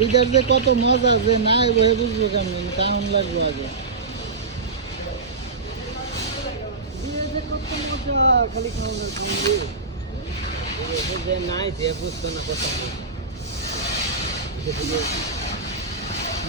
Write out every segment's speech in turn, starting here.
বিদেশ যে কত মজা যে নাই বয়ে বুঝবো কেমন কেমন লাগবো আগে। বিদেশে কত মজা খালি খাওয়ানোর খাওয়ানো যে নাই যে বুঝতো না কত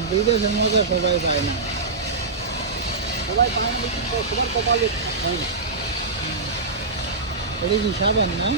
বিদেশের মজা সবাই পায় না। সবাই পায় না, সবার কপালে হয় না। এটা কি সাবান না?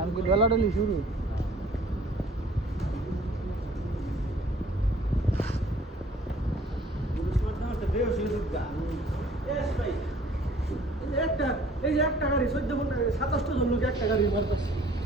আর কি ডলাডলি শুরু।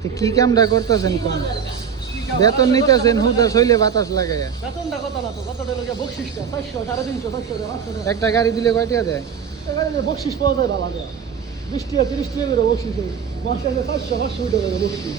তো কি কামটা করতেছেন কোন? বেতন নিতেছেন হুদা শৈলে বাতাস লাগাইয়া। বেতনটা কত না তো কতটা লোকে বকশিসটা 400 350 400 একটা গাড়ি দিলে কয়টা দেয়? এখানে বকশিস পাওয়া যায় ভালো দেয় 20 টাকা 30 টাকা করে বকশিস মাসে 400 500 টাকা করে বকশিস।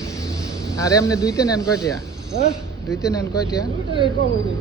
আর এমনি দুইতে নেন কয়টা? হ্যাঁ দুইতে নেন কয়টা? ওইটা কম হইনি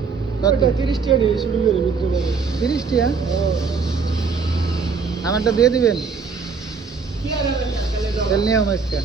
কত? কত 30 টাকা নিয়ে শুরু করে ভিতরে 30 টাকা? আমারটা দিয়ে দিবেন। কি আর তেল নিয়ে আজকে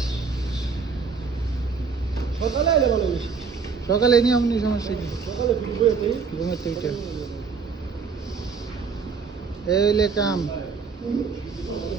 সকালে এলে ভালো বেশি সকালে নিয়ে অমনি সমস্যা কি? সকালে ফিরে বইতেই ঘুমাতে উঠে এইলে কাম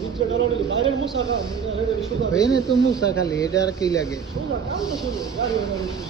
ভিতরে ডলাডলি বাইরের মুসা খা হেডে সুদা হয়নি তো মুসা খালি এটা আর কি লাগে? সুদা কাম তো শুরু গাড়ি হয় না বেশি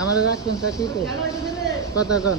আমার রাখবেন চাকরি তো কথা কন।